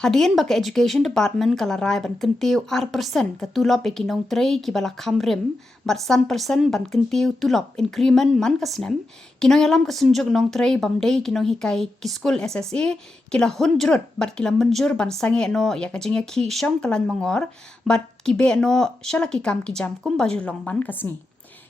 Hadian baka Education Department kalarai ban kentiu R% ke tulop ekinong trei ki bala kamrim, bat san persen ban kentiu tulop increment man kasnem, kinong alam kesunjuk nong trei bamdei kinong hikai ki skul SSA, kila hunjrut bat kila menjur ban sange no ya kajingya ki syong kalan mangor, bat kibe no shalaki kam ki jam kum baju long ban kasni.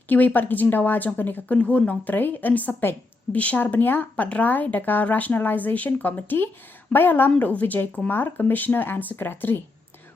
Kiwei pat kijing dawa jong kene ka kunhu nong trei en sapet. Bishar Bania, Padrai, Daka Rationalization Committee, Bayalam do Vijay Kumar, Commissioner and Secretary.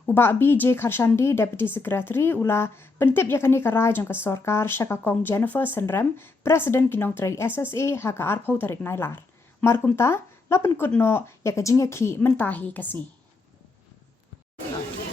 Uba B.J. Kharshandi, Deputy Secretary, Ula Pentip Yakani Karai Jangka Sorkar, Shaka Kong Jennifer Senrem, President Kinong Tray SSA, Haka Arpau Tarik Nailar. Markumta, Lapan Kudno, Yakajingya Ki, Mentahi Kasni.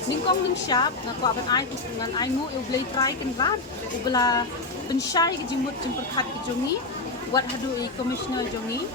Ningkong ning shop na ko aban ay kusungan ay mo ublay try kan bad ubla pensyai ke jimut jemput khat ke jongi wat hadu I commissioner jongi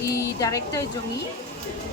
I director jongi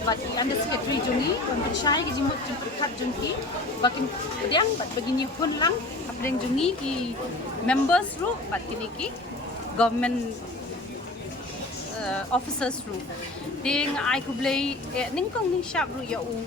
bat I under secretary jongi pensyai ke jimut jemput khat jongi bakin diang bat begini hun lang apdeng jongi ki members ru bat kini ki government officers ru ding ay kublay ningkong ning shop ru ya u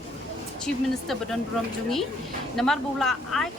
Chief Minister Badon Brom Jungi, namar bula ay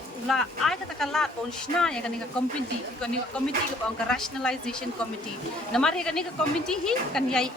katakanlah pon shna ya kanika committee ke pon rationalization committee. Namar ya kanika committee hi kan yai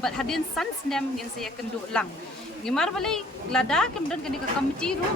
but hadin sans nem yang saya kendu lang. Ngimar balai lada kemudian kanika committee ru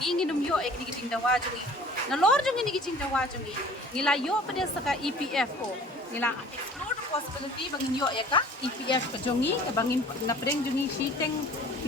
ingin yo ek digiting dawa jungi. Na lor jungi digiting dawa jungi. Ngila yo pada saka EPFO. Ngila explore the possibility bangin yo eka EPF ke jungi ke bangin na preng jungi shiteng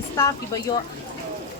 staff ki bayo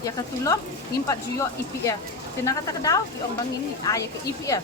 ya katulong ngimpat juyo EPF. Tinakata kadaw yung bangin ni ay ke EPF.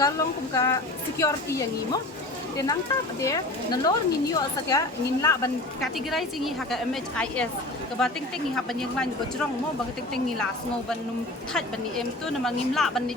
Kalong kum ka security yang imo tinang ta pade nalor ninyo asaka nginla ban categorizing I haka MHIS ke bating ting I haban yang lain bojrong mo bating ting ngilas ngo ban num that ban ni M tu na mangimla ban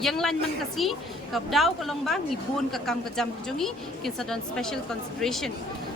yang lain man kasi kabdaw kalong bang ibun ka kam ka jam jungi kinsa don special consideration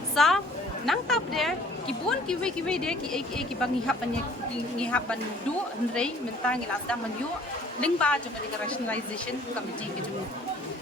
sa nang tap de kibun kiwe de ki bang ngihap ban du nrei mentang ilas dam man yo ling ba jong ka rationalization committee ke jung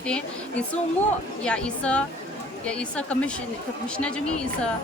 te insumo ya isa commissioner jungi isa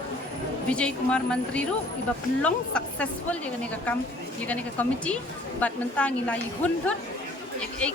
Vijay Kumar Mantri ru iba pelong successful ya ka committee but mentang ilai hun ke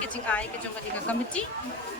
jing ai ke jong ka committee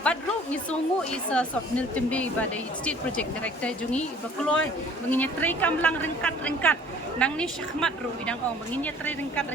but ru ngisungu isa Sopnil Timbe iba de state project director jungi iba kloy menginya trei kam lang rengkat nang ni syahmat ru bidang ong menginya trei rengkat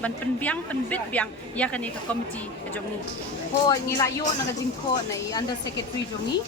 ban penbiang penbit biang ya ka committee ke jongi ho ngilayo na ka jingko na I under secretary jongi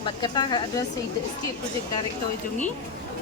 but kata ada state project director jongi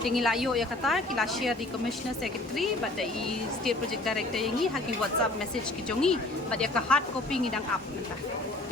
tingilayo ya kata kila share di commissioner secretary but I state project director yangi haki WhatsApp message ki jongi but ya ka hard copy ngidang up nanta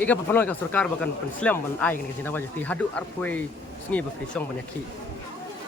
Ika papanong ka sarkar bakan penslam ban ay kan jinawa jati hadu arpoi sungi ba pisong ban yakhi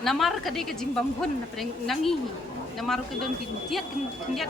namar kade ke jimbam hun na preng nangihi namar ke don kintiat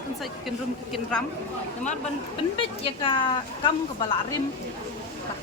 kan sa kenrum kenram namar ban penbet ya ka kam ke balarim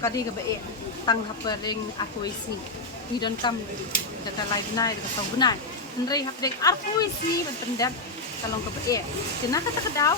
kade ke be tang hapering aku isi ni don kam data live night data tau benai nrei hapdeng aku isi ban pendat kalong ke be kena kata kedaw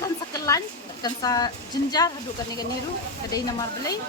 kan sakelan kan sa jenjar hadu kan niru kadai namar belai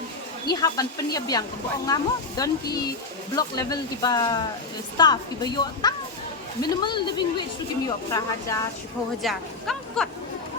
ni haban penya biang ko ngamo don ki block level ki ba staff ki ba yo tang minimal living wage tu ki mi wa prahaja 10,000 kam kot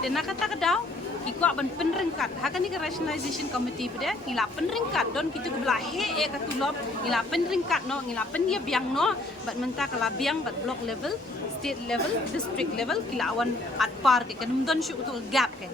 tena kata kadaw ki ko ban penringkat hakan ni rationalization committee pada ngila penringkat don ki tu belah he katulop ngila penringkat no ngila penya biang no bat menta kala biang bat block level state level district level kila awan at par ke kan don shu utul gap ke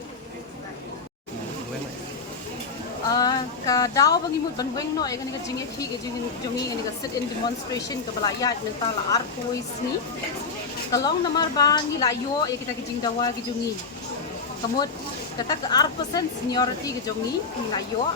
ka daw bangimut banweng no ay ka jingi ki ka jongi ka sit in demonstration ka balaya mental arpois ni kalong namar bang ilayo ay kita kijing dawa ki jongi kamot kata ka R% seniority ka jongi ilayo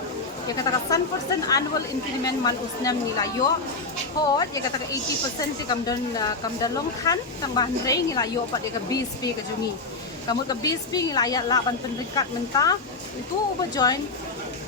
ya kata ka 100% annual increment man usnam ilayo hot ya kata ka 80% ti kamdan long khan tang bahan rei ilayo pat ya ka BSP ka jongi kamot ka BSP ilaya laban pendekat menta itu ba join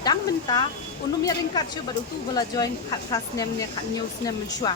dang menta unum ya ringkat syu badu tu bola join khas nem ne khat news nem menshwa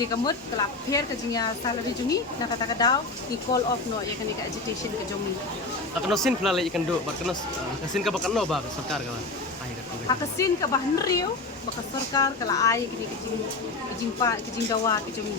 ti kamut kala pher ka jinya salary jungi na kata kadaw ni call off no ya kanika agitation ka jungi akno sin phlale ikan do bakno kasin ka bakno ba sarkar kala ay ka hakasin ka bah nriu baka sarkar kala ay kini kijing dawa ki jungi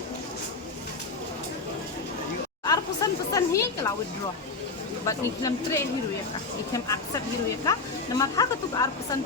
ar pesan hi kalau withdraw. But ni claim trade hiru ya ka, ni claim accept hiru ya ka. Nama haka tu ar persen.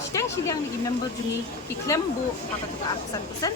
Steng sidang ni member jungi, ni claim bo haka tu ar persen.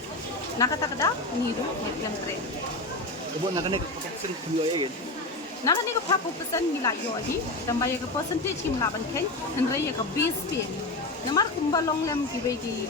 Nakata kada ni hiru ni claim trade. Kebo nakane persen dua ya kan. Naka ni ka papu persen nila yo adi, tambah ya ka percentage kim laban ken, henry ya ka base pay. Namar kumbalong lem kibegi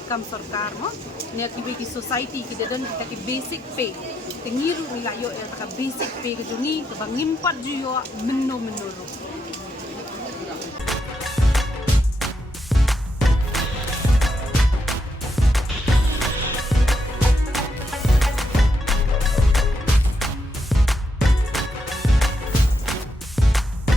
ikam sarkar mo, ni kibegi society kidadan kita ki basic pay. Tengiru nila yo ya ka basic pay ke jungi, ka bangimpat juyo menno ro.